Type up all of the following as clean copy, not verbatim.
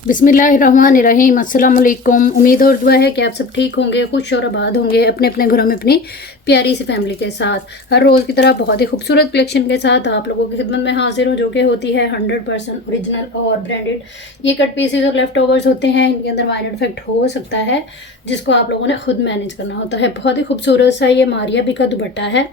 बिस्मिल्लाहिर्रहमानिर्रहीम। अस्सलाम वालेकुम। उम्मीद और दुआ है कि आप सब ठीक होंगे, खुश और आबाद होंगे अपने अपने घरों में अपनी प्यारी सी फैमिली के साथ। हर रोज़ की तरह बहुत ही खूबसूरत कलेक्शन के साथ आप लोगों की खिदमत में हाजिर हूँ, जो कि होती है 100% ओरिजिनल और ब्रांडेड। ये कट पीसेज और लेफ्ट ओवर्स होते हैं, इनके अंदर माइनर इफेक्ट हो सकता है जिसको आप लोगों ने खुद मैनेज करना होता है। बहुत ही खूबसूरत सा ये मारिया बी का दुपट्टा है,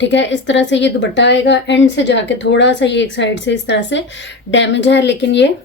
ठीक है। इस तरह से ये दुपट्टा आएगा, एंड से जाके थोड़ा सा ये एक साइड से इस तरह से डैमेज है, लेकिन ये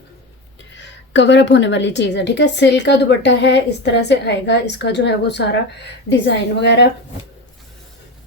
कवर अप होने वाली चीज़ है, ठीक है। सिल्क का दुपट्टा है, इस तरह से आएगा। इसका जो है वो सारा डिज़ाइन वगैरह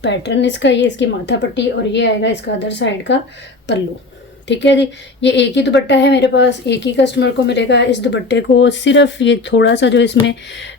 पैटर्न इसका, ये इसकी माथा पट्टी और ये आएगा इसका अदर साइड का पल्लू, ठीक है जी। ये एक ही दुपट्टा है मेरे पास, एक ही कस्टमर को मिलेगा इस दुपट्टे को। सिर्फ ये थोड़ा सा जो इसमें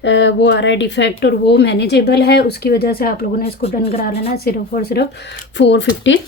वो आ रहा है डिफेक्ट, और वो मैनेजेबल है, उसकी वजह से आप लोगों ने इसको डन करा लेना है सिर्फ और सिर्फ 450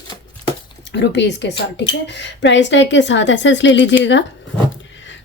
रुपीज़ के साथ, ठीक है। प्राइस टैग के साथ एसएस ले लीजिएगा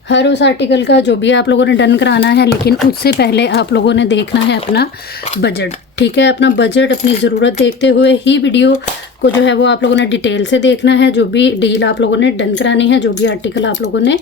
हर उस आर्टिकल का जो भी आप लोगों ने डन कराना है, लेकिन उससे पहले आप लोगों ने देखना है अपना बजट, ठीक है। अपना बजट, अपनी ज़रूरत देखते हुए ही वीडियो को जो है वो आप लोगों ने डिटेल से देखना है। जो भी डील आप लोगों ने डन करानी है, जो भी आर्टिकल आप लोगों ने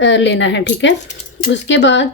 लेना है, ठीक है। उसके बाद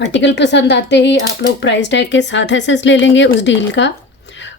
आर्टिकल पसंद आते ही आप लोग प्राइस टैग के साथ एसेस ले लेंगे उस डील का,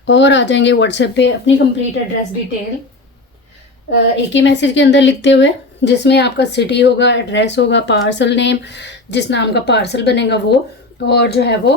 और आ जाएंगे व्हाट्सएप पे अपनी कंप्लीट एड्रेस डिटेल एक ही मैसेज के अंदर लिखते हुए, जिसमें आपका सिटी होगा, एड्रेस होगा, पार्सल नेम, जिस नाम का पार्सल बनेगा वो, और जो है वो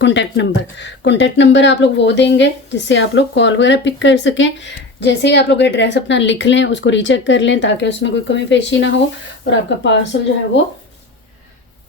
कॉन्टैक्ट नंबर आप लोग वो देंगे जिससे आप लोग कॉल वगैरह पिक कर सकें। जैसे ही आप लोग एड्रेस अपना लिख लें, उसको रीचेक कर लें ताकि उसमें कोई कमी पेशी ना हो, और आपका पार्सल जो है वो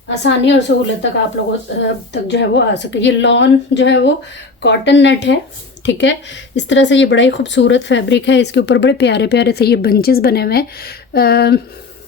आसानी और सहूलत तक आप लोगों तक जो है वो आ सके। ये लॉन जो है वो कॉटन नेट है, ठीक है। इस तरह से ये बड़ा ही खूबसूरत फैब्रिक है, इसके ऊपर बड़े प्यारे प्यारे से ये बंचेस बने हुए हैं,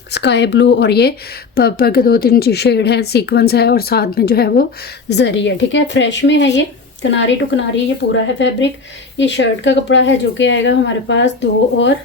स्काई ब्लू और ये पर्पल के 2-3 शेड है, सीक्वेंस है, और साथ में जो है वो जरी है, ठीक है। फ्रेश में है ये, किनारी टू किनारी ये पूरा है फैब्रिक। ये शर्ट का कपड़ा है जो कि आएगा हमारे पास 2 और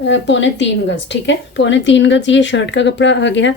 3.25 गज, ठीक है। 3.25 गज ये शर्ट का कपड़ा आ गया।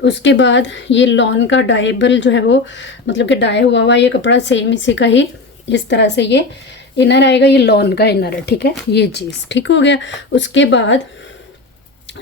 उसके बाद ये लॉन का डाइबल जो है वो, मतलब कि डाई हुआ ये कपड़ा सेम इसी का ही इस तरह से ये इनर आएगा, ये लॉन का इनर है, ठीक है। ये चीज़ ठीक हो गया। उसके बाद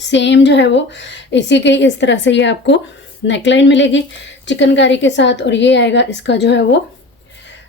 सेम जो है वो इसी के इस तरह से ये आपको नेकलाइन मिलेगी चिकनकारी के साथ, और ये आएगा इसका जो है वो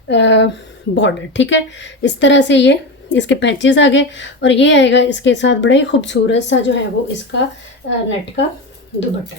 बॉर्डर, ठीक है। इस तरह से ये इसके पैचेस आ गए, और ये आएगा इसके साथ बड़ा ही खूबसूरत सा जो है वो इसका नेट का दुपट्टा।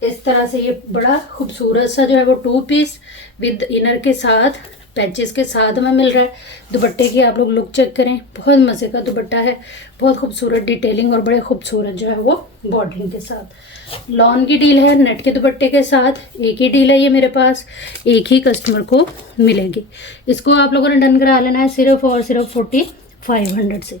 इस तरह से ये बड़ा खूबसूरत सा जो है वो 2 पीस विद इनर के साथ पैचेस के साथ में मिल रहा है। दुपट्टे की आप लोग लुक चेक करें, बहुत मज़े का दुपट्टा है, बहुत खूबसूरत डिटेलिंग और बड़े खूबसूरत जो है वो बॉर्डरिंग के साथ। लॉन की डील है नेट के दुपट्टे के साथ, एक ही डील है ये मेरे पास, एक ही कस्टमर को मिलेगी। इसको आप लोगों ने डन करा लेना है सिर्फ और सिर्फ 4500 से।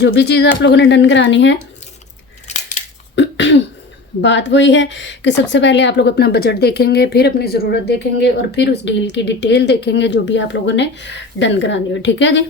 जो भी चीज़ आप लोगों ने डन करानी है बात वही है कि सबसे पहले आप लोग अपना बजट देखेंगे, फिर अपनी ज़रूरत देखेंगे, और फिर उस डील की डिटेल देखेंगे जो भी आप लोगों ने डन करानी हो, ठीक है जी।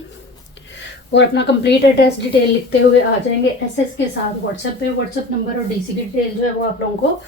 और अपना कंप्लीट एड्रेस डिटेल लिखते हुए आ जाएंगे एसएस के साथ व्हाट्सएप पे। व्हाट्सएप नंबर और डीसी की डिटेल जो है वो आप लोगों को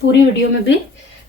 पूरी वीडियो में भी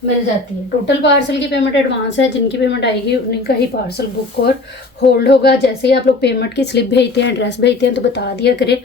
मिल जाती है। टोटल पार्सल की पेमेंट एडवांस है, जिनकी पेमेंट आएगी उन्हीं का ही पार्सल बुक और होल्ड होगा। जैसे ही आप लोग पेमेंट की स्लिप भेजते हैं, एड्रेस भेजते हैं, तो बता दिया करें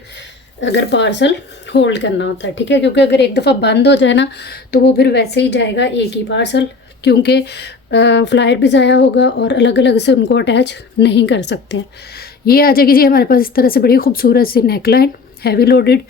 अगर पार्सल होल्ड करना होता है, ठीक है। क्योंकि अगर एक दफ़ा बंद हो जाए ना, तो वो फिर वैसे ही जाएगा एक ही पार्सल, क्योंकि फ्लाइट भी ज़ाया होगा और अलग अलग से उनको अटैच नहीं कर सकते हैं। ये आ जाएगी जी हमारे पास इस तरह से बड़ी खूबसूरत सी नेकलाइन, हैवी लोडेड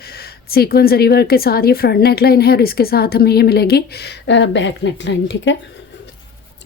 सीक्वेंस जरी वर्क के साथ। ये फ्रंट नेकलाइन है, और इसके साथ हमें ये मिलेगी बैक नेकलाइन, ठीक है।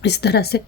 इस तरह से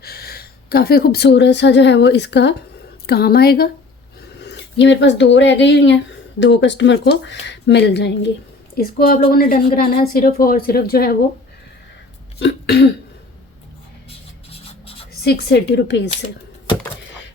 काफ़ी खूबसूरत सा जो है वो इसका काम आएगा। ये मेरे पास 2 रह गई हुई हैं, 2 कस्टमर को मिल जाएंगे। इसको आप लोगों ने डन कराना है सिर्फ और सिर्फ जो है वो 680 रुपीज़ से।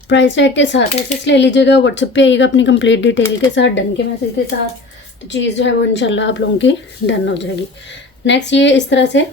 प्राइस टैग के साथ एसेस ले लीजिएगा, व्हाट्सएप पे आइएगा अपनी कंप्लीट डिटेल के साथ, डन के मैसेज के साथ, तो चीज़ जो है वो इंशाल्लाह आप लोगों की डन हो जाएगी। नेक्स्ट ये इस तरह से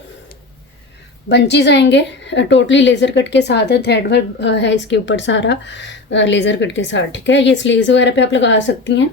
बंचीज आएंगे, टोटली लेज़र कट के साथ है, थ्रेड वर्क है इसके ऊपर सारा लेज़र कट के साथ, ठीक है। ये स्लीव्स वगैरह पे आप लगा सकती हैं,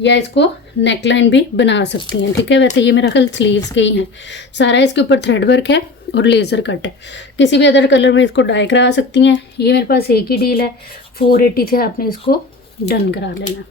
या इसको नेकलाइन भी बना सकती हैं, ठीक है। वैसे ये मेरा ख्याल स्लीव्स के ही हैं। सारा इसके ऊपर थ्रेड वर्क है और लेज़र कट है। किसी भी अदर कलर में इसको डाई करा सकती हैं। ये मेरे पास एक ही डील है, 480 से आपने इसको डन करा लेना।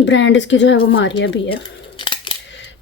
ब्रांड इसकी जो है वो मारिया भी है।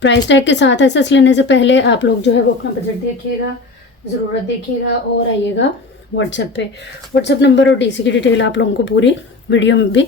प्राइस टैग के साथ एसेस लेने से पहले आप लोग जो है वो अपना बजट देखिएगा, ज़रूरत देखिएगा और आइएगा व्हाट्सएप पे। व्हाट्सएप नंबर और डीसी की डिटेल आप लोगों को पूरी वीडियो में भी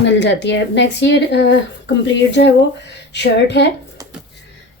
मिल जाती है। नेक्स्ट ये कंप्लीट जो है वो शर्ट है।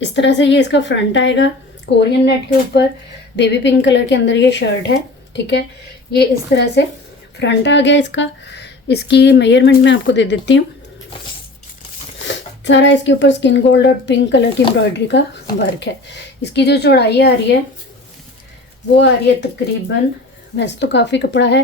इस तरह से ये इसका फ्रंट आएगा, कोरियन नेट के ऊपर बेबी पिंक कलर के अंदर ये शर्ट है। ठीक है, ये इस तरह से फ्रंट आ गया इसका। इसकी मेजरमेंट मैं आपको दे देती हूँ। सारा इसके ऊपर स्किन गोल्ड और पिंक कलर की एम्ब्रॉयडरी का वर्क है। इसकी जो चौड़ाई आ रही है वो आ रही है तकरीबन, वैसे तो काफ़ी कपड़ा है,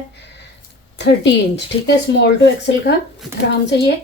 30 इंच। ठीक है, स्मॉल टू एक्सेल का आराम से ये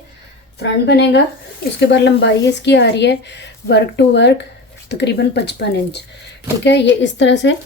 फ्रंट बनेगा। उसके बाद लंबाई इसकी आ रही है वर्क टू वर्क तकरीबन 55 इंच। ठीक है, ये इस तरह से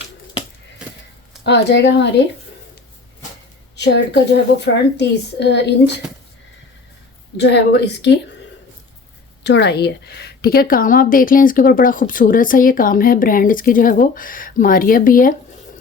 आ जाएगा हमारे शर्ट का जो है वो फ्रंट। 30 इंच जो है वो इसकी चौड़ाई है। ठीक है, काम आप देख लें इसके ऊपर, बड़ा खूबसूरत सा ये काम है। ब्रांड इसकी जो है वो मारिया भी है।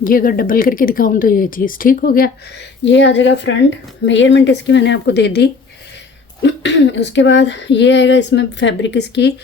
ये अगर डबल करके दिखाऊं तो ये चीज़ ठीक हो गया। ये आ जाएगा फ्रंट, मेजरमेंट इसकी मैंने आपको दे दी। उसके बाद ये आएगा इसमें फैब्रिक इसकी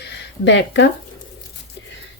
बैक का।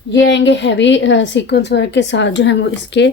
ये आएंगे हैवी सीक्वेंस वर्क के साथ जो है वो इसके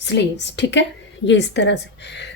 स्लीव्स। ठीक है, ये इस तरह से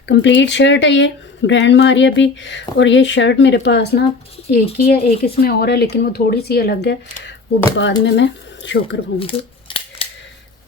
कंप्लीट शर्ट है ये, ब्रांड मारिया भी। और ये शर्ट मेरे पास ना एक ही है, एक इसमें और है लेकिन वो थोड़ी सी अलग है, वो बाद में मैं शो करवाऊँगी।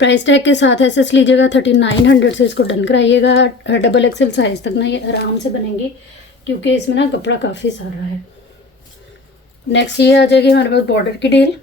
प्राइस टैग के साथ एसेस लीजिएगा 3900 से इसको डन कराइएगा। डबल एक्सेल साइज़ तक ना ये आराम से बनेंगी क्योंकि इसमें ना कपड़ा काफ़ी सारा है। नेक्स्ट ये आ जाएगी हमारे पास बॉर्डर की डील।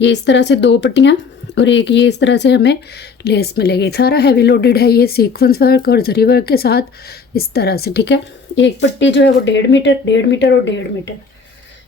ये इस तरह से 2 पट्टियाँ और एक ये इस तरह से हमें लेस मिलेगी। सारा हैवी लोडेड है ये सीक्वेंस वर्क और जरी वर्क के साथ इस तरह से। ठीक है, एक पट्टी जो है वो 1.5 मीटर, 1.5 मीटर और 1.5 मीटर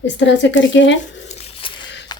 इस तरह से करके है।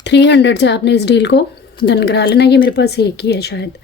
300 से आपने इस डील को डन करा लेना। ये मेरे पास एक ही है शायद।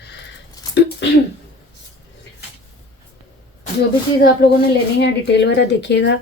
जो भी चीज़ आप लोगों ने लेनी है डिटेल वगैरह देखिएगा,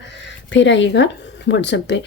फिर आइएगा व्हाट्सएप पे।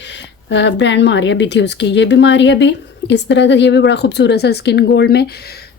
ब्रांड मारिया भी थी उसकी, ये भी मारिया भी इस तरह से। ये भी बड़ा खूबसूरत सा स्किन गोल्ड में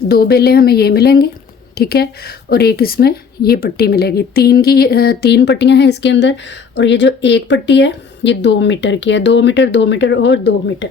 2 बेले हमें ये मिलेंगे। ठीक है, और एक इसमें ये पट्टी मिलेगी। 3 पट्टियां हैं इसके अंदर और ये जो एक पट्टी है ये 2 मीटर की है। 2 मीटर, 2 मीटर और 2 मीटर।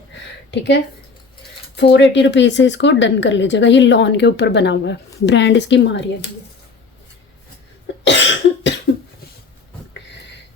ठीक है, 480 रुपीज़ से इसको डन कर लीजिएगा। ये लॉन के ऊपर बना हुआ है, ब्रांड इसकी मारिया की है।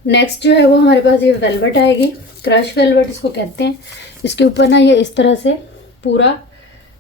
नेक्स्ट जो है वो हमारे पास ये वेलवेट आएगी, क्रश वेलवेट इसको कहते हैं। इसके ऊपर ना ये इस तरह से पूरा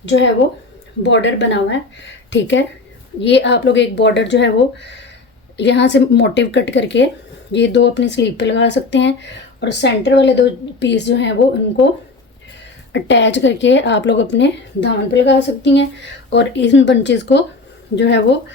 जो है वो बॉर्डर बना हुआ है। ठीक है, ये आप लोग एक बॉर्डर जो है वो यहाँ से मोटिव कट करके ये 2 अपनी स्लीव पे लगा सकते हैं और सेंटर वाले 2 पीस जो हैं वो उनको अटैच करके आप लोग अपने दामन पे लगा सकती हैं और इन बंचेस को जो है वो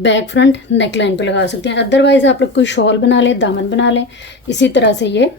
बैक फ्रंट नेक लाइन पे लगा सकते हैं। अदरवाइज़ आप लोग कोई शॉल बना लें, दामन बना लें, इसी तरह से ये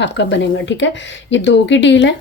आपका बनेगा। ठीक है, ये 2 की डील है,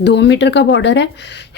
2 मीटर का बॉर्डर है,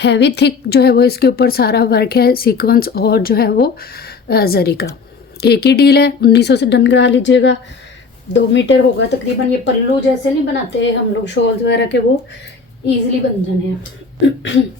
हैवी थिक जो है वो इसके ऊपर सारा वर्क है, सीक्वेंस और जो है वो जरी का। एक ही डील है, 1900 से डन करा लीजिएगा। 2 मीटर होगा तकरीबन। ये पल्लू जैसे नहीं बनाते हम लोग शॉल्स वगैरह के, वो ईजिली बन जाने हैं।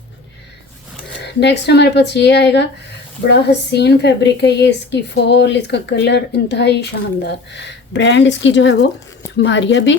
नेक्स्ट हमारे पास ये आएगा, बड़ा हसीन फैब्रिक है ये। इसकी फॉल, इसका कलर इंतहाई शानदार। ब्रांड इसकी जो है वो मारिया भी।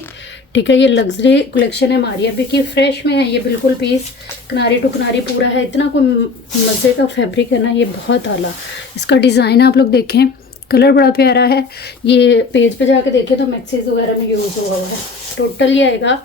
ठीक है, ये लग्जरी कलेक्शन है मारिया भी की, फ्रेश में है ये बिल्कुल पीस, किनारी टू किनारी पूरा है। इतना कोई मज़े का फैब्रिक है ना ये, बहुत आला। इसका डिज़ाइन आप लोग देखें, कलर बड़ा प्यारा है। ये पेज पे जाके देखें तो मैक्सीज वगैरह में यूज़ हुआ है। टोटल ये आएगा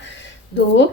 2,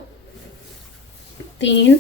3,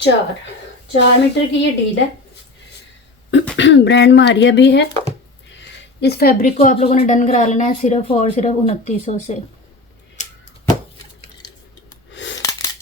4 मीटर की ये डील है। ब्रांड मारिया भी है। इस फैब्रिक को आप लोगों ने डन करा लेना है सिर्फ और सिर्फ 2900 से।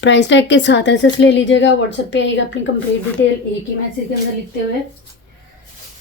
प्राइस टैग के साथ एसेस ले लीजिएगा। व्हाट्सएप पे आएगा अपनी कंप्लीट डिटेल एक ही मैसेज के अंदर लिखते हुए।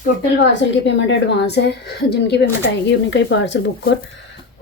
टोटल पार्सल की पेमेंट एडवांस है, जिनकी पेमेंट आएगी उन्हीं का ही पार्सल बुक और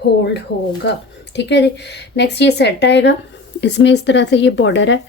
होल्ड होगा। ठीक है जी। नेक्स्ट ये सेट आएगा, इसमें इस तरह से ये बॉर्डर है,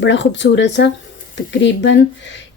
बड़ा खूबसूरत सा, तकरीबन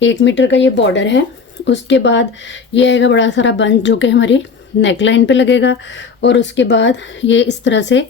1 मीटर का ये बॉर्डर है। उसके बाद ये आएगा बड़ा सारा बंच जो कि हमारी नेक लाइन पे लगेगा और उसके बाद ये इस तरह से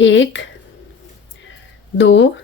1, 2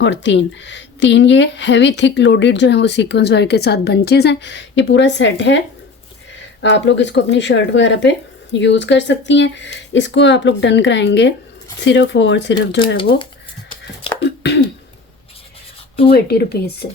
और 3 ये हैवी थिक लोडेड जो है वो सीक्वेंस वर्क के साथ बंचेस हैं। ये पूरा सेट है, आप लोग इसको अपनी शर्ट वगैरह पे यूज़ कर सकती हैं। इसको आप लोग डन कराएंगे सिर्फ और सिर्फ जो है वो 280 रुपीज़ से।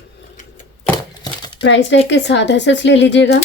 प्राइस टैग के साथ एसेस ले लीजिएगा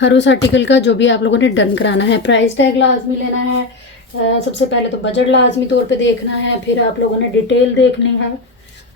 हर उस आर्टिकल का जो भी आप लोगों ने डन कराना है। प्राइस टैग लाजमी लेना है। सबसे पहले तो बजट लाजमी तौर पे देखना है, फिर आप लोगों ने डिटेल देखनी है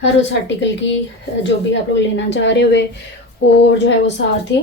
हर उस आर्टिकल की जो भी आप लोग लेना चाह रहे हुए, और जो है वो साथ ही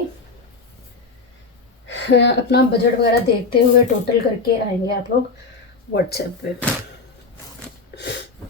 अपना बजट वगैरह देखते हुए टोटल करके आएंगे आप लोग व्हाट्सएप पे।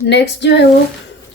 नेक्स्ट जो है वो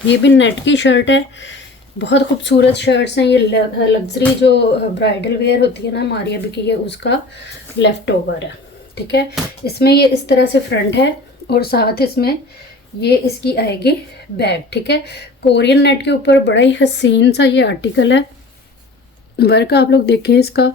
ये भी नेट की शर्ट है। बहुत खूबसूरत शर्ट्स हैं ये। लग्जरी जो ब्राइडल वेयर होती है ना हमारी अभी की, ये उसका लेफ़्ट ओवर है। ठीक है, इसमें ये इस तरह से फ्रंट है और साथ इसमें ये इसकी आएगी बैक। ठीक है, कोरियन नेट के ऊपर बड़ा ही हसीन सा ये आर्टिकल है। वर्क आप लोग देखें इसका,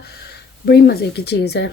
बड़ी मज़े की चीज़ है।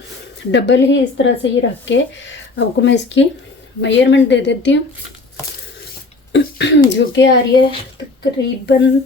डबल ही इस तरह से ये रख के आपको मैं इसकी मेजरमेंट दे देती हूँ जो कि आ रही है तकरीबन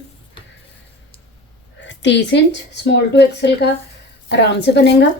30 इंच। स्मॉल टू एक्सेल का आराम से बनेगा।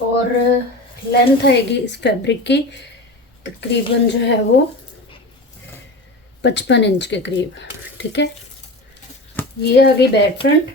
और लेंथ आएगी इस फैब्रिक की तकरीबन जो है वो 55 इंच के करीब। ठीक है, ये आ गई बैक फ्रंट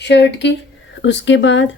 शर्ट की। उसके बाद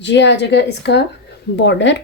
ये आ जाएगा इसका बॉर्डर।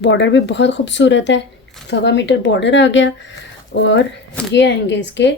बॉर्डर भी बहुत खूबसूरत है, 1.25 मीटर बॉर्डर आ गया। और ये आएंगे इसके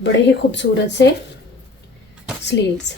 बड़े ही खूबसूरत से स्लीव्स।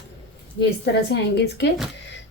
ये इस तरह से आएंगे इसके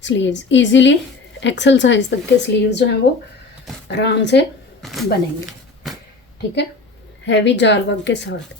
स्लीव्स। इजीली एक्सेल साइज तक के स्लीव्स जो हैं वो आराम से बनेंगे। ठीक है, हैवी जाल वर्क के साथ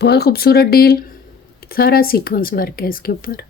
बहुत खूबसूरत डील। सारा सीक्वेंस वर्क है इसके ऊपर।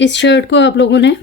इस शर्ट को आप लोगों ने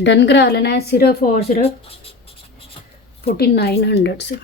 डन करा लेना है सिर्फ और सिर्फ 4900 से।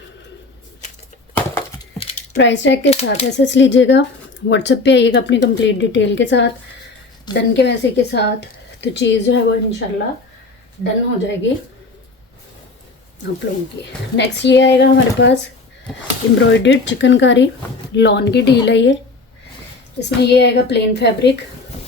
प्राइस टैग के साथ एसेस लीजिएगा। व्हाट्सएप पे आइएगा अपनी कंप्लीट डिटेल के साथ, डन के मैसेज के साथ, तो चीज़ जो है वो इंशाल्लाह डन हो जाएगी आप लोगों की। नेक्स्ट ये आएगा हमारे पास एम्ब्रॉयडर्ड चिकनकारी लॉन की डील है ये। इसमें ये आएगा प्लेन फैब्रिक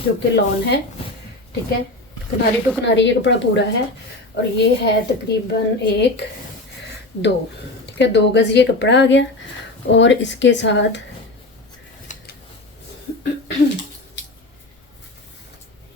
जो कि लॉन है। ठीक है, किनारी टू किनारी ये कपड़ा पूरा है और ये है तकरीबन 1-2। ठीक है, 2 गज़ ये कपड़ा आ गया। और इसके साथ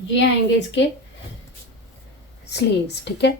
ये आएंगे इसके स्लीव्स। ठीक है,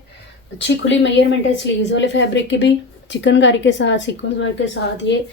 अच्छी खुली मेजरमेंट है स्लीव्स वाले फैब्रिक की भी। चिकनकारी के साथ सीक्वेंस वर्क के साथ ये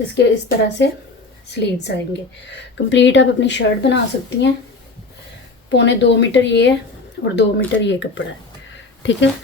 इसके इस तरह से स्लीव्स आएंगे। कंप्लीट आप अपनी शर्ट बना सकती हैं। 1.25 मीटर ये है और 2 मीटर ये कपड़ा है। ठीक है,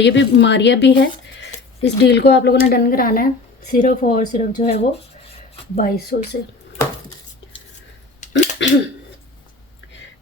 ये भी मारिया भी है। इस डील को आप लोगों ने डन कराना है सिर्फ और सिर्फ जो है वो 2200 से।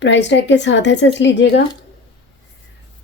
प्राइस टैग के साथ एसेस लीजिएगा।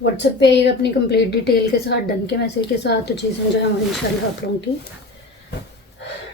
व्हाट्सएप पे आइएगा अपनी कंप्लीट डिटेल के साथ, डन के मैसेज के साथ, तो चीज़ें जो है वो इंशाल्लाह आप लोगों की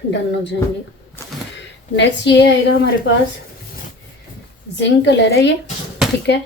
डन हो जाएंगी। नेक्स्ट ये आएगा हमारे पास जिंक कलर है ये। ठीक है,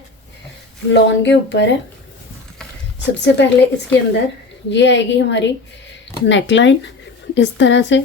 लॉन के ऊपर है। सबसे पहले इसके अंदर ये आएगी हमारी नेकलाइन इस तरह से।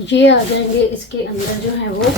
ये आ जाएंगे इसके अंदर जो है वो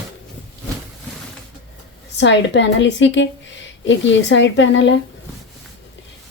साइड पैनल इसी के। एक ये साइड पैनल है,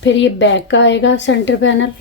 फिर ये बैक का आएगा सेंटर पैनल,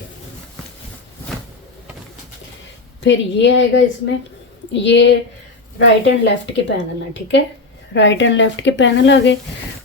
फिर ये आएगा इसमें ये राइट एंड लेफ़्ट के पैनल है। ठीक है, राइट एंड लेफ़्ट के पैनल आ गए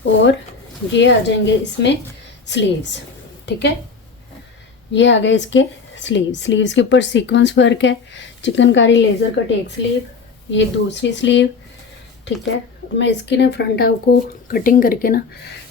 और ये आ जाएंगे इसमें स्लीव्स। ठीक है, ये आ गए इसके स्लीव्स के ऊपर सीक्वेंस वर्क है। चिकनकारी लेज़र कट एक स्लीव, ये दूसरी स्लीव। ठीक है, मैं इसकी ना फ्रंट आपको कटिंग करके ना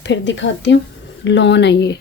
फिर दिखाती हूँ। लॉन है ये,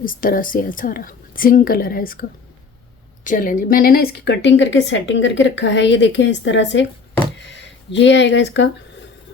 इस तरह से है सारा। जिंक कलर है इसका। चलें जी, मैंने ना इसकी कटिंग करके सेटिंग करके रखा है। ये देखें इस तरह से ये आएगा इसका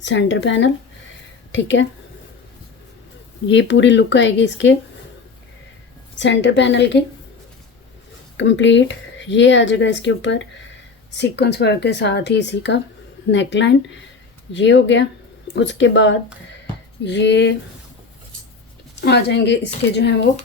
सेंटर पैनल। ठीक है, ये पूरी लुक आएगी इसके सेंटर पैनल की कंप्लीट। ये आ जाएगा इसके ऊपर सीक्वेंस वर्क के साथ ही इसी का नेकलाइन। ये हो गया। उसके बाद ये आ जाएंगे इसके जो हैं वो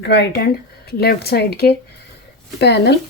राइट एंड लेफ़्ट साइड के पैनल।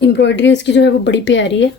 एम्ब्रॉयडरी इसकी जो है वो बड़ी प्यारी है।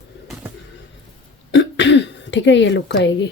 ठीक है, ये लुक आएगी,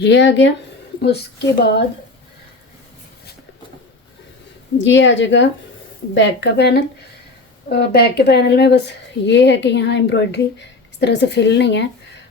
ये आ गया। उसके बाद ये आ जाएगा बैक का पैनल। बैक के पैनल में बस ये है कि यहाँ एम्ब्रॉयडरी इस तरह से फिल नहीं है,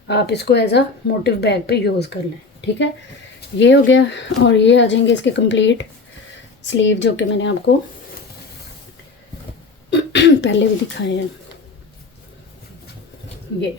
आप इसको एज अ मोटिव बैग पे यूज़ कर लें, ठीक है। ये हो गया। और ये आ जाएंगे इसके कंप्लीट स्लीव, जो कि मैंने आपको पहले भी दिखाए हैं। ये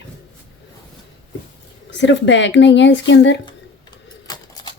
सिर्फ बैक नहीं है, इसके अंदर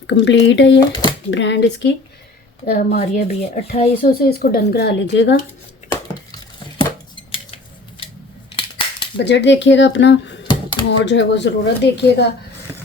कंप्लीट है। ये ब्रांड इसकी मारिया भी है। 2800 से इसको डन करा लीजिएगा। बजट देखिएगा अपना, और जो है वो ज़रूरत देखिएगा,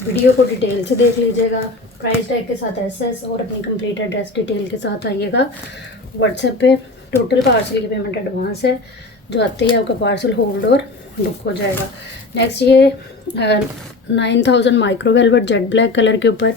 वीडियो को डिटेल से देख लीजिएगा। प्राइस टैग के साथ एसएस और अपनी कंप्लीट एड्रेस डिटेल के साथ आइएगा व्हाट्सएप पे। टोटल पार्सल की पेमेंट एडवांस है, जो आते ही आपका पार्सल होल्ड और बुक हो जाएगा। नेक्स्ट ये 9000 micro velvet jet black colour के ऊपर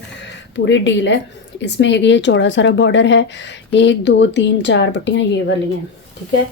पूरी डील है। इसमें एक ये चौड़ा सारा बॉर्डर है, 1 2 3 4 पट्टियाँ ये वाली हैं, ठीक है।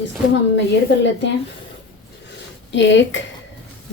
इसको हम मेजर कर लेते हैं, 1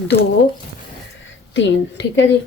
2 3, ठीक है जी।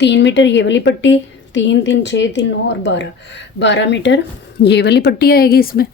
3 मीटर ये वाली पट्टी, 3 3 6 3 9 और 12 मीटर ये वाली पट्टी आएगी इसमें,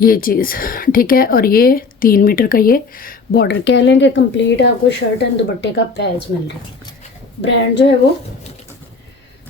ये चीज़, ठीक है। और ये 3 मीटर का ये बॉर्डर कह लेंगे। कंप्लीट आपको शर्ट एंड दुपट्टे का पैच मिल रहा है। ब्रांड जो है वो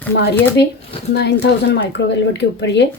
मारिया भी 9000 माइक्रो वेलवेट के ऊपर ये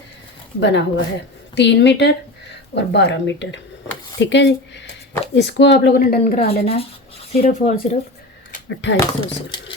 बना हुआ है, 3 मीटर और 12 मीटर, ठीक है जी। इसको आप लोगों ने डन करा लेना है सिर्फ और सिर्फ 2800 से।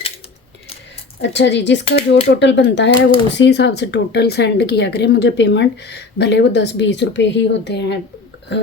अच्छा जी, जिसका जो टोटल बनता है वो उसी हिसाब से टोटल सेंड किया करें मुझे पेमेंट, भले वो 10-20 रुपये ही होते हैं।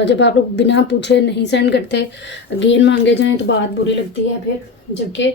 जब आप लोग बिना पूछे नहीं सेंड करते, अगेन मांगे जाएं तो बात बुरी लगती है फिर। जबकि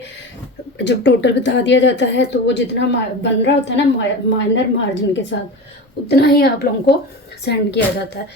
जब टोटल बता दिया जाता है तो वो जितना बन रहा होता है ना माइनर मार्जिन के साथ, उतना ही आप लोगों को सेंड किया जाता है।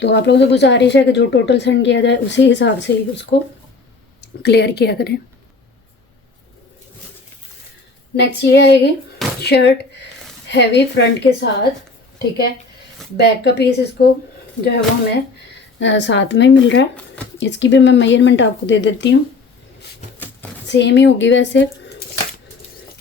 तो आप लोगों से गुजारिश है कि जो टोटल सेंड किया जाए उसी हिसाब से ही उसको क्लियर किया करें। नेक्स्ट ये आएगी शर्ट हैवी फ्रंट के साथ, ठीक है। बैक का पीस इसको जो है वो हमें साथ में मिल रहा है। इसकी भी मैं मेजरमेंट आपको दे देती हूँ, सेम ही होगी वैसे।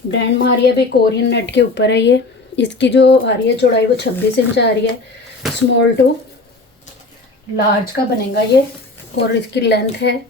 ब्रांड मारिया भी कोरियन नेट के ऊपर है ये। इसकी जो आ रही है चौड़ाई वो 26 इंच आ रही है, स्मॉल टू लार्ज का बनेगा ये। और इसकी लेंथ है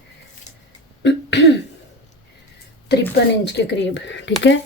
53 इंच के करीब, ठीक है।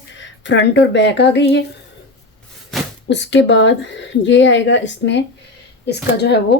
फ्रंट और बैक आ गई है। उसके बाद ये आएगा इसमें, इसका जो है वो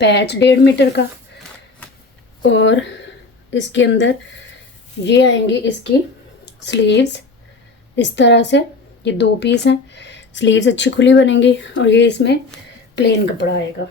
पैच 1.5 मीटर का, और इसके अंदर ये आएंगी इसकी स्लीव्स इस तरह से। ये 2 पीस हैं, स्लीव्स अच्छी खुली बनेंगी। और ये इसमें प्लेन कपड़ा आएगा,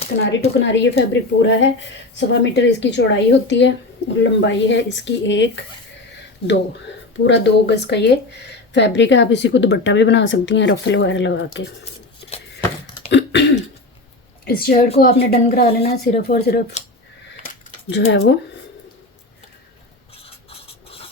किनारी टू किनारी ये फैब्रिक पूरा है। 1.25 मीटर इसकी चौड़ाई होती है और लंबाई है इसकी 1 2, पूरा 2 गज का ये फैब्रिक है। आप इसी को दुपट्टा भी बना सकती हैं रफल वगैरह लगा के। इस शर्ट को आपने डन करा लेना है सिर्फ और सिर्फ जो है वो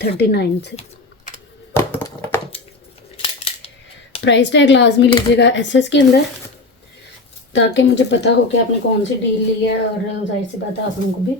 39 से। प्राइस टैग लाजमी लीजिएगा एसएस के अंदर, ताकि मुझे पता हो कि आपने कौन सी डील ली है, और जाहिर सी बात है आप लोगों को भी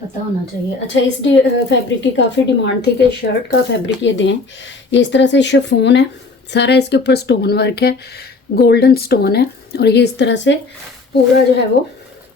पता होना चाहिए। अच्छा, इस फैब्रिक की काफ़ी डिमांड थी कि शर्ट का फैब्रिक ये दें। ये इस तरह से शिफॉन है सारा, इसके ऊपर स्टोन वर्क है, गोल्डन स्टोन है, और ये इस तरह से पूरा जो है वो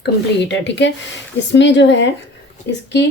कंप्लीट है, ठीक है। इसमें जो है इसकी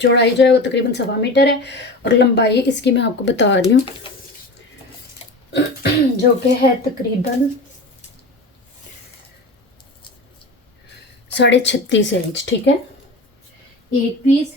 चौड़ाई जो है वो तकरीबन 1.25 मीटर है, और लंबाई इसकी मैं आपको बता रही हूँ जो कि है तकरीबन 36.5 इंच, ठीक है। 1 पीस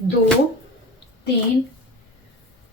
2 3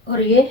और ये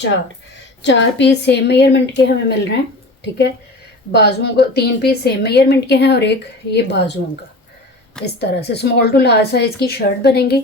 4 पीस सेम मेजरमेंट के हमें मिल रहे हैं, ठीक है। बाजुओं को 3 पीस सेम मेजरमेंट के हैं और एक ये बाजुओं का। इस तरह से स्मॉल टू लार्ज साइज़ की शर्ट बनेगी।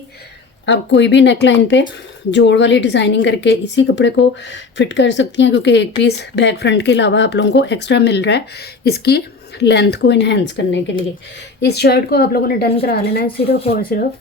आप कोई भी नेक लाइन पे जोड़ वाली डिज़ाइनिंग करके इसी कपड़े को फिट कर सकती हैं, क्योंकि 1 पीस बैक फ्रंट के अलावा आप लोगों को एक्स्ट्रा मिल रहा है इसकी लेंथ को इन्हेंस करने के लिए। इस शर्ट को आप लोगों ने डन करा लेना है सिर्फ और सिर्फ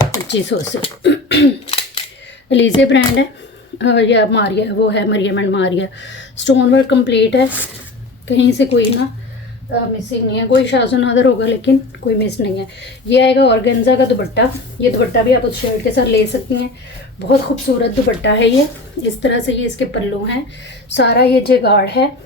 2500 से। एलिजे ब्रांड है, या मारिया वो है, Mariam and Maria. Stone work complete है, कहीं से कोई ना मिसिंग नहीं है, कोई शाज़-ओ-नादर होगा लेकिन कोई मिस नहीं है। ये आएगा ऑर्गेन्जा का दुपट्टा। ये दुपट्टा भी आप उस शर्ट के साथ ले सकती हैं, बहुत खूबसूरत दुपट्टा है ये। इस तरह से ये इसके पल्लू हैं, सारा ये जेगार्ड है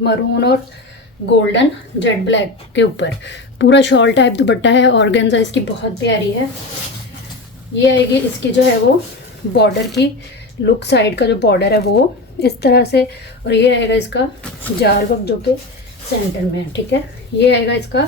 मरून और गोल्डन जेट ब्लैक के ऊपर, पूरा शॉल टाइप दुपट्टा है। ऑर्गेन्जा इसकी बहुत प्यारी है। ये आएगी इसकी जो है वो बॉर्डर की लुक, साइड का जो बॉर्डर है वो इस तरह से, और ये आएगा इसका जाल वर्क जो कि सेंटर में है, ठीक है। ये आएगा इसका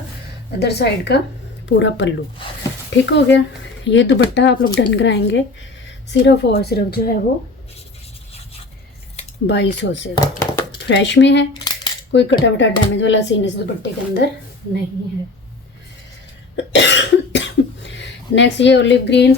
अदर साइड का पूरा पल्लू, ठीक हो गया। ये दुपट्टा आप लोग डन कराएंगे सिर्फ और सिर्फ जो है वो 2200 से। फ्रेश में है, कोई कटा वटा डैमेज वाला सीन इस दुपट्टे के अंदर नहीं है। नेक्स्ट ये ओलिव ग्रीन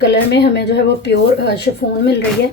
कलर में हमें जो है वो प्योर शिफॉन मिल रही है।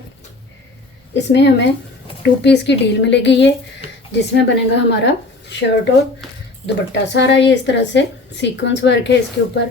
इसमें हमें 2 पीस की डील मिलेगी ये, जिसमें बनेगा हमारा शर्ट और दुपट्टा। सारा ये इस तरह से सीक्वेंस वर्क है इसके ऊपर,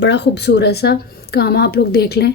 बड़ा खूबसूरत सा काम, आप लोग देख लें,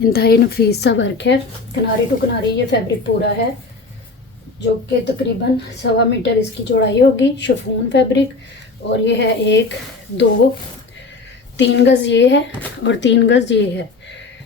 इंतहाई नफीस सा वर्क है। किनारी टू किनारी ये फैब्रिक पूरा है, जो कि तकरीबन 1.25 मीटर इसकी चौड़ाई होगी, शिफॉन फैब्रिक। और ये है 1 2 3 गज़ ये है और 3 गज़ ये है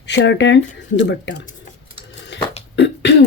शर्ट एंड दुपट्टा।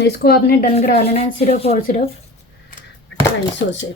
इसको आपने डन करा लेना है सिर्फ और सिर्फ 2800 से।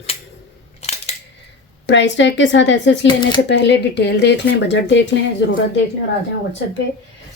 प्राइस टैग के साथ एसेस लेने से पहले डिटेल देख लें, बजट देख लें, ज़रूरत देख लें और आ जाएं व्हाट्सएप पे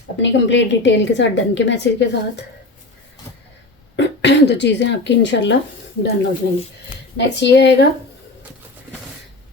अपनी कंप्लीट डिटेल के साथ, डन के मैसेज के साथ। तो चीज़ें आपकी इंशाल्लाह डन हो जाएंगी। नेक्स्ट ये आएगा,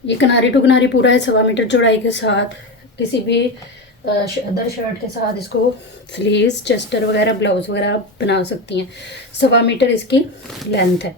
ये किनारी टू किनारी पूरा है 1.25 मीटर चौड़ाई के साथ। किसी भी अदर शर्ट के साथ इसको स्लीव्स, चेस्टर वगैरह, ब्लाउज वगैरह बना सकती हैं। 1.25 मीटर इसकी लेंथ है।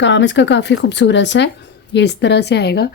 काम इसका काफ़ी खूबसूरत सा है, ये इस तरह से आएगा।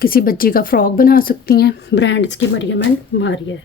किसी बच्ची का फ्रॉक बना सकती हैं। ब्रांड इसकी मरियम एंड मारिया है।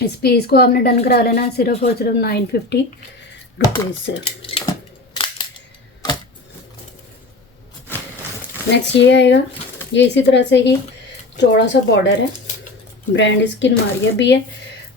इस पीस को आपने डन करा लेना है सिर्फ और सिर्फ 950 रुपीज़ से। नेक्स्ट ये आएगा, ये इसी तरह से ही चौड़ा सा बॉर्डर है, ब्रांड इसकी मारिया भी है,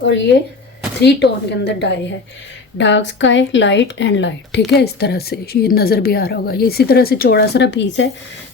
और ये 3 टोन के अंदर डाई है, dark sky, light and light, ठीक है। इस तरह से ये नज़र भी आ रहा होगा। ये इसी तरह से चौड़ा सा पीस है।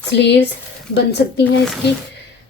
स्लीव्स बन सकती हैं इसकी,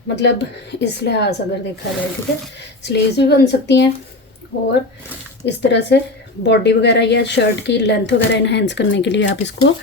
मतलब इस लिहाज अगर देखा जाए, ठीक है, स्लीव्स भी बन सकती हैं। और इस तरह से बॉडी वगैरह या शर्ट की लेंथ वगैरह इन्हेंस करने के लिए आप इसको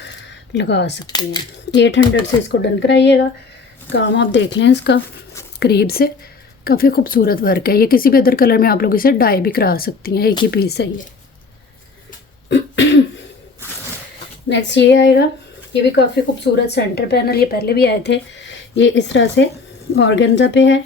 लगा सकती हैं। 800 से इसको डन कराइएगा। काम आप देख लें इसका करीब से, काफ़ी खूबसूरत वर्क है। ये किसी भी अदर कलर में आप लोग इसे डाई भी करा सकती हैं, एक ही पीस है ये। नेक्स्ट ये आएगा, ये भी काफ़ी खूबसूरत सेंटर पैनल, ये पहले भी आए थे। ये इस तरह से ऑर्गेन्जा पे है,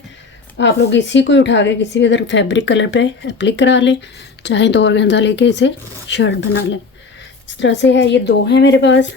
आप लोग इसी को उठा के किसी भी अदर फैब्रिक कलर पे एप्लिक करा लें, चाहे तो ऑर्गेन्जा लेके इसे शर्ट बना लें। इस तरह से है। ये 2 हैं मेरे पास,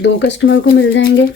2 कस्टमर को मिल जाएंगे।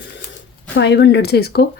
500 से इसको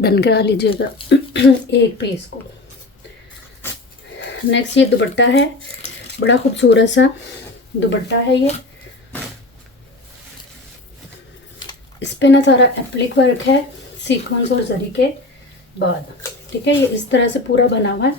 डन करा लीजिएगा एक पीस को। नेक्स्ट ये दुपट्टा है, बड़ा खूबसूरत सा दुपट्टा है ये। इस पे ना सारा एप्लिक वर्क है सीक्वेंस और जरी के बाद, ठीक है। ये इस तरह से पूरा बना हुआ है,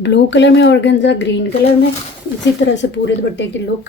ब्लू कलर में ऑर्गेन्जा, ग्रीन कलर में, इसी तरह से पूरे दुपट्टे की लुक।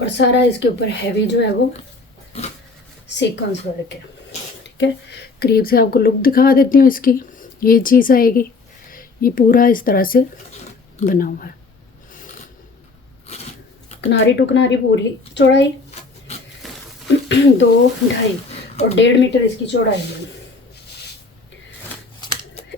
और सारा इसके ऊपर हैवी जो है वो सीक्वेंस वर्क है, ठीक है। करीब से आपको लुक दिखा देती हूँ इसकी। ये चीज़ आएगी, ये पूरा इस तरह से बना हुआ है, किनारी टू किनारी पूरी चौड़ाई 2, 2.5 और 1.5 मीटर इसकी चौड़ाई है।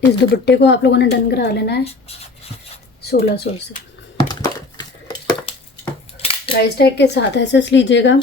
इस दुपट्टे को आप लोगों ने डन करा लेना है 1600 से। प्राइस टैग के साथ एसेस लीजिएगा,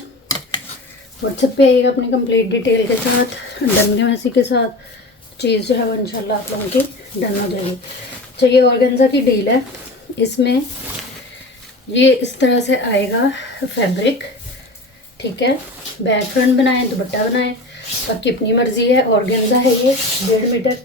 व्हाट्सएप पे आइएगा अपनी कंप्लीट डिटेल के साथ, डन के मैसेज के साथ। चीज़ जो है वो इंशाल्लाह आप लोगों की डन हो जाएगी। चाहिए ऑर्गेन्जा की डील है, इसमें ये इस तरह से आएगा फैब्रिक, ठीक है। बैक फ्रंट बनाएं, दुपट्टा बनाएं, आपकी अपनी मर्जी है। ऑर्गेन्जा है ये 1.5 मीटर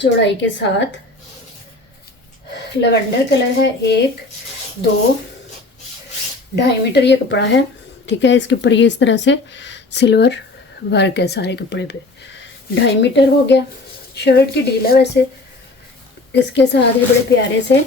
चौड़ाई के साथ, लवेंडर कलर है। 1 2 2.5 मीटर ये कपड़ा है, ठीक है। इसके ऊपर ये इस तरह से सिल्वर वर्क है सारे कपड़े पे। 2.5 मीटर हो गया। शर्ट की डील है वैसे। इसके साथ ये बड़े प्यारे से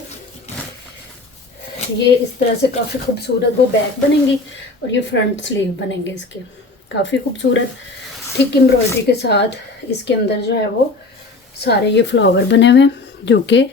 ये इस तरह से काफ़ी खूबसूरत वो बैक बनेंगी और ये फ्रंट स्लीव बनेंगे इसके। काफ़ी खूबसूरत थिक एम्ब्रॉयडरी के साथ इसके अंदर जो है वो सारे ये फ्लावर बने हुए हैं, जो कि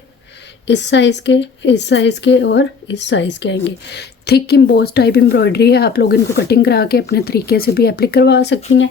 इस साइज़ के, इस साइज़ के और इस साइज़ के आएंगे। थिक एम्बोस टाइप एम्ब्रॉयडरी है, आप लोग इनको कटिंग करा के अपने तरीके से भी एप्लिक करवा सकती हैं।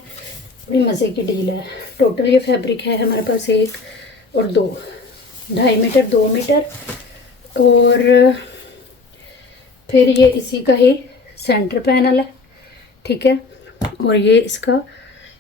बड़ी मज़े की डील है। टोटल ये फैब्रिक है हमारे पास 1 और 2, 2.5 मीटर, 2 मीटर, और फिर ये इसी का ही सेंटर पैनल है, ठीक है। और ये इसका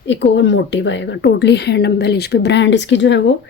एक और मोटिव आएगा, टोटली हैंड एम्बेलिश पे। ब्रांड इसकी जो है वो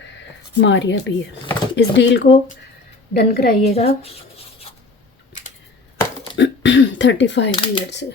मारिया भी है। इस डील को डन कराइएगा 3500 से।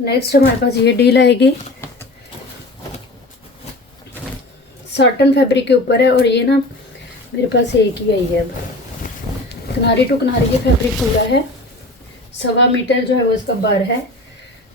नेक्स्ट हमारे पास ये डील आएगी, साटन फैब्रिक के ऊपर है, और ये ना मेरे पास एक ही आई है। अब किनारी टू किनारी ये फैब्रिक पूरा है, 1.25 मीटर जो है वो इसका बर है,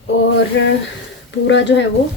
और पूरा जो है वो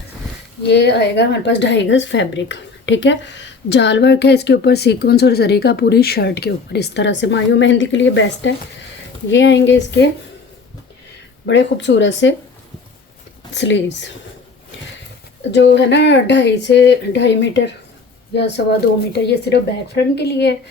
ये आएगा हमारे पास 2.5 गज फैब्रिक, ठीक है। जाल वर्क है इसके ऊपर, सीक्वेंस और जरी का पूरी शर्ट के ऊपर इस तरह से। मायू मेहंदी के लिए बेस्ट है। ये आएंगे इसके बड़े खूबसूरत से स्लीव्स, जो है ना 2.5 से 2.5 मीटर या 2.25 मीटर, ये सिर्फ बैक फ्रंट के लिए है।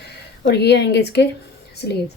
और ये आएंगे इसके स्लीव्स।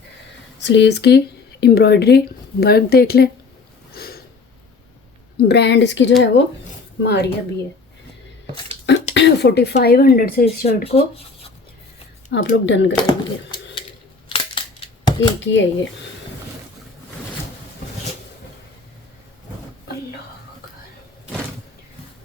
स्लीव्स की एम्ब्रॉयडरी वर्क देख लें, ब्रांड इसकी जो है वो मारिया भी है। 4500 से इस शर्ट को आप लोग डन करेंगे। एक ही है ये।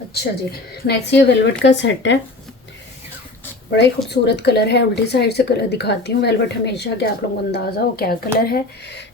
अच्छा जी, नेक्स्ट ये वेलवेट का सेट है, बड़ा ही खूबसूरत कलर है। उल्टी साइड से कलर दिखाती हूँ। वेलवेट हमेशा कि आप लोगों को अंदाज़ा हो क्या कलर है।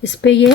इस पे ये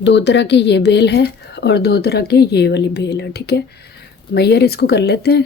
2 तरह की ये बेल है और 2 तरह की ये वाली बेल है, ठीक है। मैयर इसको कर लेते हैं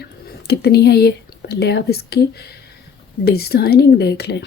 कितनी है ये, पहले आप इसकी डिज़ाइनिंग देख लें।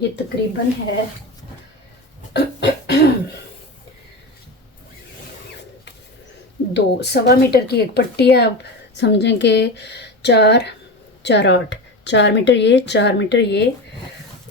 ये तकरीबन है 2.25 मीटर की एक पट्टी है। आप समझें कि 4, 4, 8, 4 मीटर ये, 4 मीटर ये,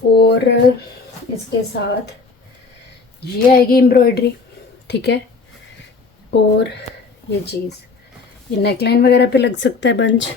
और इसके साथ ये आएगी एम्ब्रॉयडरी, ठीक है। और ये चीज़, ये नेकलाइन वगैरह पे लग सकता है बंच,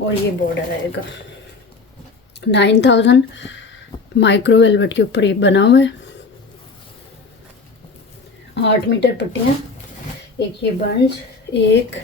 और ये बॉर्डर आएगा। 9000 माइक्रो वेलवेट के ऊपर ये बना हुआ है। 8 मीटर पट्टियाँ, एक ये बंच, 1,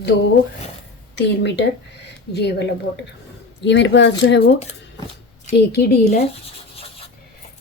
2, 3 मीटर ये वाला बॉर्डर। ये मेरे पास जो है वो एक ही डील है,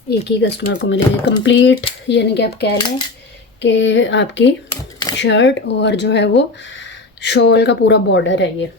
एक ही कस्टमर को मिलेगी कंप्लीट, यानी कि आप कह लें कि आपकी शर्ट और जो है वो शॉल का पूरा बॉर्डर है ये।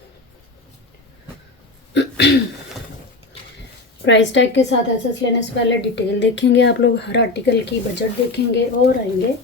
प्राइस टैग के साथ एसएस लेने से पहले डिटेल देखेंगे आप लोग, हर आर्टिकल की बजट देखेंगे और आएंगे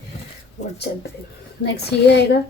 व्हाट्सएप पे। नेक्स्ट ये आएगा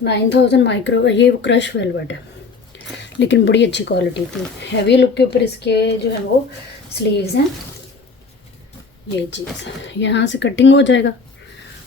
9000 माइक्रो, ये क्रश वेलवेट है लेकिन बड़ी अच्छी क्वालिटी की, हैवी लुक के ऊपर इसके जो है वो स्लीव्स हैं। ये चीज़ यहाँ से कटिंग हो जाएगा,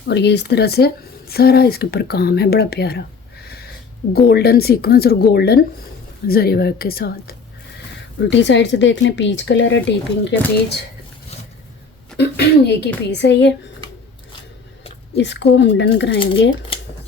और ये इस तरह से सारा इसके ऊपर काम है, बड़ा प्यारा गोल्डन सीक्वेंस और गोल्डन जरी वर्क के साथ। उल्टी साइड से देख लें, पीच कलर है, टी पिंक या पीच, एक ही पीस है ये। इसको हम डन कराएंगे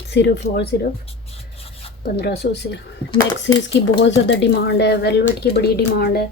सिर्फ और सिर्फ 1500 से। नेक्स्ट इसकी बहुत ज़्यादा डिमांड है, वेलवेट की बड़ी डिमांड है,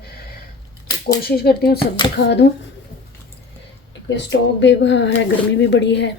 तो कोशिश करती हूँ सब दिखा दूँ क्योंकि स्टॉक भी है, गर्मी भी बड़ी है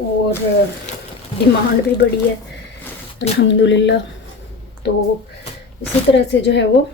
और डिमांड भी बड़ी है अल्हम्दुलिल्लाह। तो इसी तरह से जो है वो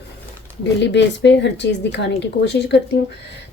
डेली बेस पे हर चीज़ दिखाने की कोशिश करती हूँ,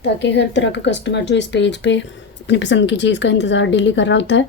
ताकि हर तरह का कस्टमर जो इस पेज पे अपनी पसंद की चीज़ का इंतज़ार डेली कर रहा होता है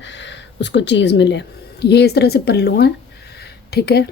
उसको चीज़ मिले। ये इस तरह से पल्लू हैं, ठीक है।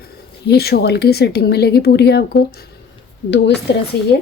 ये शॉल की सेटिंग मिलेगी पूरी आपको। 2 इस तरह से ये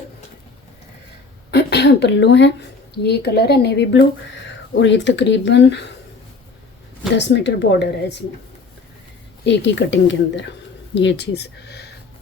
पल्लू हैं, ये कलर है नेवी ब्लू, और ये तकरीबन 10 मीटर बॉर्डर है इसमें एक ही कटिंग के अंदर। ये चीज़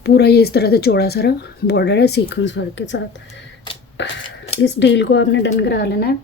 पूरा ये इस तरह से चौड़ा सारा बॉर्डर है सीक्वेंस वर्क के साथ। इस डील को आपने डन करा लेना है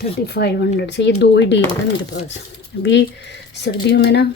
3500 से। ये 2 ही डील है मेरे पास। अभी सर्दियों में ना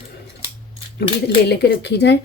अभी ले लेके रखी जाए,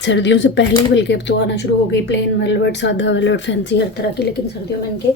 सर्दियों से पहले ही, बल्कि अब तो आना शुरू हो गई प्लेन वेलवेट, सादा वेलवेट, फैंसी हर तरह की। लेकिन सर्दियों में इनके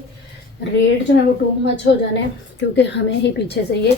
रेट जो है वो टू मच हो जाने, क्योंकि हमें ही पीछे से ये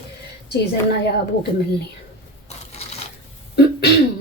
चीज़ें नायाब होके मिलनी है।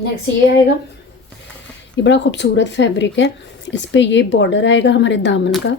नेक्स्ट ये आएगा, ये बड़ा खूबसूरत फैब्रिक है। इस पे ये बॉर्डर आएगा हमारे दामन का,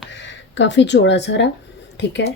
काफ़ी चौड़ा सारा, ठीक है।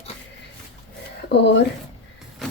और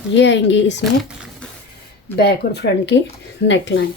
ये आएंगे इसमें बैक और फ्रंट की नेक लाइन।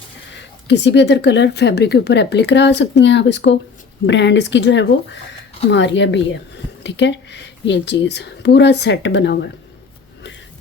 किसी भी अदर कलर फैब्रिक के ऊपर एप्लाई करा सकती हैं आप इसको। ब्रांड इसकी जो है वो मारिया भी है, ठीक है। ये चीज़ पूरा सेट बना हुआ है,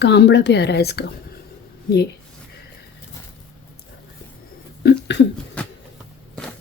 काम बड़ा प्यारा है इसका। ये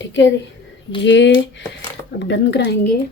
ठीक है, ये अब डन कराएंगे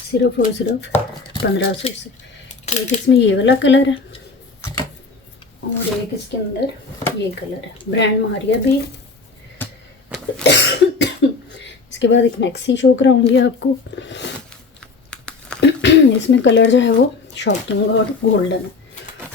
सिर्फ और सिर्फ 1500 से। एक इसमें ये वाला कलर है और एक इसके अंदर ये कलर है, ब्रांड मारिया भी। इसके बाद एक मैक्सी शो कराऊंगी आपको। इसमें कलर जो है वो शॉकिंग और गोल्डन है,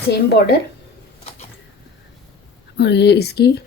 सेम बॉर्डर, और ये इसकी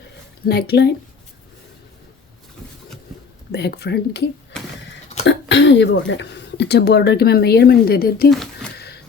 नेक लाइन बैक फ्रंट की। ये बॉर्डर, अच्छा बॉर्डर की मैं मेजरमेंट दे देती हूँ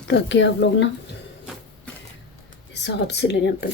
ताकि आप लोग ना हिसाब से लें अपने।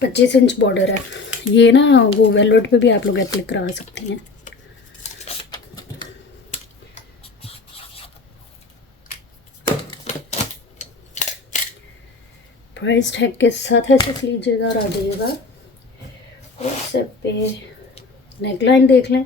25 इंच बॉर्डर है ये ना, वो वेलवेट पे भी आप लोग एप्लाई करा सकती हैं। प्राइस टैग के साथ ऐसे लीजिएगा और आ जाइएगा। व्हाट्सएप पे नेकलाइन देख लें,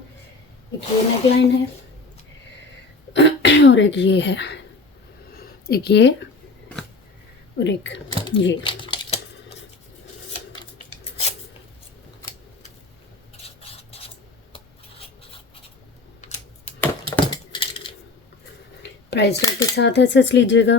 एक ये नेकलाइन है और एक ये है, एक ये और एक ये। प्राइस टैग के साथ ऐसे लीजिएगा,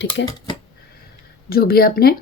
ठीक है, जो भी आपने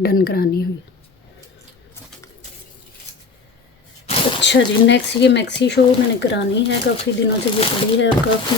डन करानी हुई। अच्छा जी, नेक्स्ट ये मैक्सी शो मैंने करानी है, काफ़ी दिनों से ये पड़ी है और काफ़ी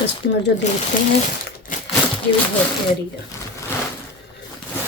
कस्टमर जो देखते हैं ये भी बहुत प्यारी है।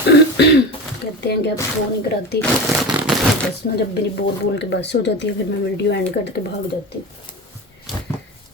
कहते हैं कि आप शो नहीं कराती, बस ना जब मेरी बोल के बस हो जाती है फिर मैं वीडियो एंड करके भाग जाती हूँ।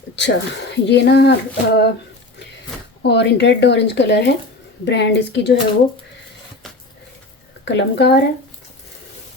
अच्छा ये ना और रेड ऑरेंज कलर है, ब्रांड इसकी जो है वो कलमकार है।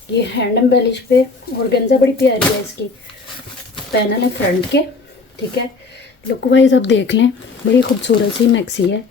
ये हैंड एम्बेलिश पे ऑर्गेन्जा बड़ी प्यारी है, इसकी पैनल है फ्रंट के, ठीक है। लुक वाइज आप देख लें, बड़ी खूबसूरत सी मैक्सी है।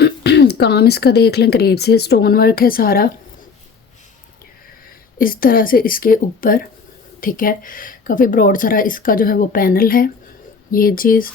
काम इसका देख लें करीब से, स्टोन वर्क है सारा इस तरह से इसके ऊपर, ठीक है। काफ़ी ब्रॉड सारा इसका जो है वो पैनल है, ये चीज़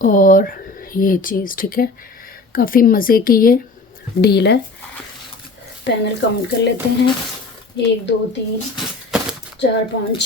और ये चीज़, ठीक है। काफ़ी मज़े की ये डील है। पैनल काउंट कर लेते हैं, 1 2 3 4 5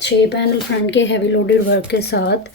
6 पैनल फ्रंट के हैवी लोडेड वर्क के साथ,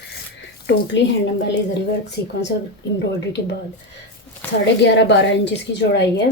टोटली हैंड एम्बेलिश जरी वर्क सीक्वेंस और एम्ब्रॉयडरी के बाद 11.5-12 इंच की चौड़ाई है।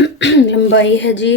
लंबाई है जी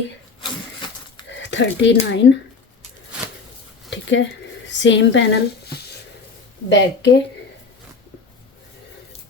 39, ठीक है। सेम पैनल बैक के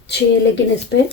6, लेकिन इस पे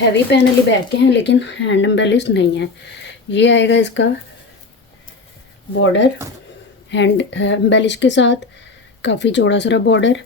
हैवी पैनल ही बैक के हैं लेकिन हैंड एम्बेलिश नहीं है। ये आएगा इसका बॉर्डर हैंड एम्बेलिश के साथ, काफ़ी चौड़ा सारा बॉर्डर,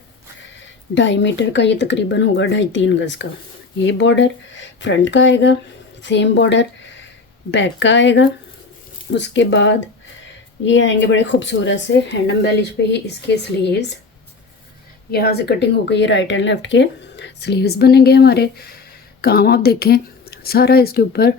2.5 मीटर का ये तकरीबन होगा, 2.5-3 गज़ का। ये बॉर्डर फ्रंट का आएगा, सेम बॉर्डर बैक का आएगा। उसके बाद ये आएंगे बड़े खूबसूरत से हैंड एम्बेलिश पे ही इसके स्लीव्स, यहाँ से कटिंग हो गई है, राइट एंड लेफ्ट के स्लीव्स बनेंगे हमारे। काम आप देखें सारा इसके ऊपर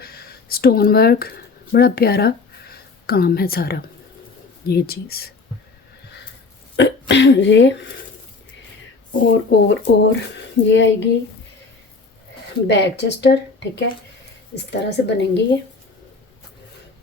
स्टोन वर्क, बड़ा प्यारा काम है सारा। ये चीज़ ये और ये आएगी बैक चेस्टर, ठीक है। इस तरह से बनेंगी ये,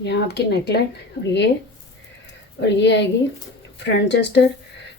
यहाँ आपकी नेकलाइन और ये आएगी फ्रंट चेस्टर।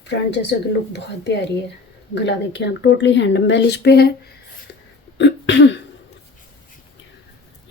फ्रंट चेस्टर की लुक बहुत प्यारी है। गला देखिए आप, टोटली हैंड एम्बेलिश पे है।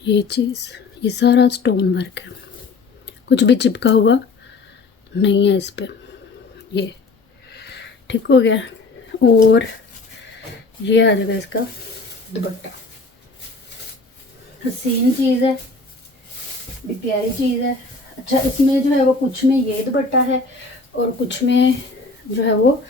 ये चीज़, ये सारा स्टोन वर्क है, कुछ भी चिपका हुआ नहीं है इस पे, ये ठीक हो गया। और ये आ जाएगा इसका दुपट्टा। हसीन चीज़ है, भी प्यारी चीज़ है। अच्छा, इसमें जो है वो कुछ में ये दुपट्टा है और कुछ में जो है वो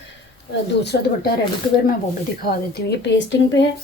दूसरा दुपट्टा रेडी टू वेयर। मैं वो भी दिखा देती हूँ। ये पेस्टिंग पे है,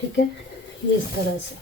ठीक है, ये इस तरह से।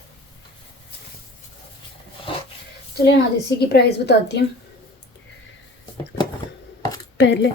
चलिए आज इसी की प्राइस बताती हूँ पहले,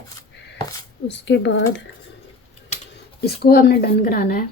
उसके बाद इसको आपने डन कराना है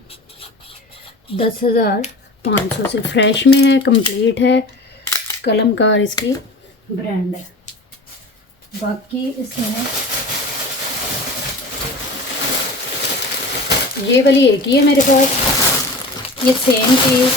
10,500 से। फ्रेश में है, कंप्लीट है, कलमकार इसकी ब्रांड है। बाकी इसमें ये वाली एक ही है मेरे पास, ये सेम चीज़,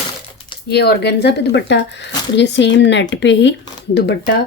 ये ऑर्गेन्जा पे दुपट्टा और ये सेम नेट पे ही दुपट्टा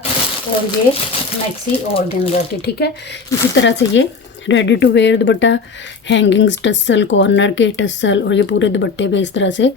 और ये मैक्सी ऑर्गेन्जा के, ठीक है। इसी तरह से ये ready to wear dupatta, hangings, tassel, corner के टसल और ये पूरे दुपट्टे पे इस तरह से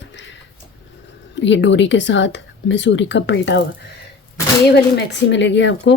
ये डोरी के साथ मैसूरी का पलटा हुआ। ये वाली मैक्सी मिलेगी आपको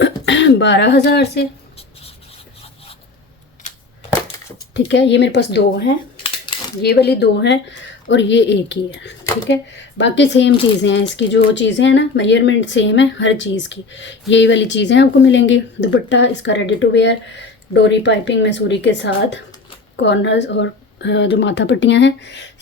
12,000 से, ठीक है। ये मेरे पास दो हैं, ये वाली दो हैं और ये एक ही है, ठीक है। बाकी सेम चीज़ें हैं, इसकी जो चीज़ें हैं ना, मेजरमेंट सेम है हर चीज़ की। यही वाली चीज़ें आपको मिलेंगी। दुपट्टा इसका रेडी टू वेयर, डोरी पाइपिंग मैसूरी के साथ, कॉर्नर्स और जो माथा पट्टियाँ हैं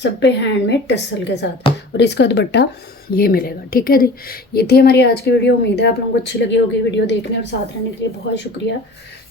सब पे हैंडमेड टसल के साथ, और इसका दुपट्टा ये मिलेगा, ठीक है जी। ये थी हमारी आज की वीडियो। उम्मीद है आप लोगों को अच्छी लगी होगी। वीडियो देखने और साथ रहने के लिए बहुत शुक्रिया।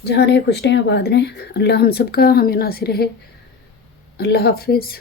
जहाँ रहे खुश रहें, आबाद रहें। अल्लाह हम सब का हम नासिर रहे। अल्लाह हाफिज़।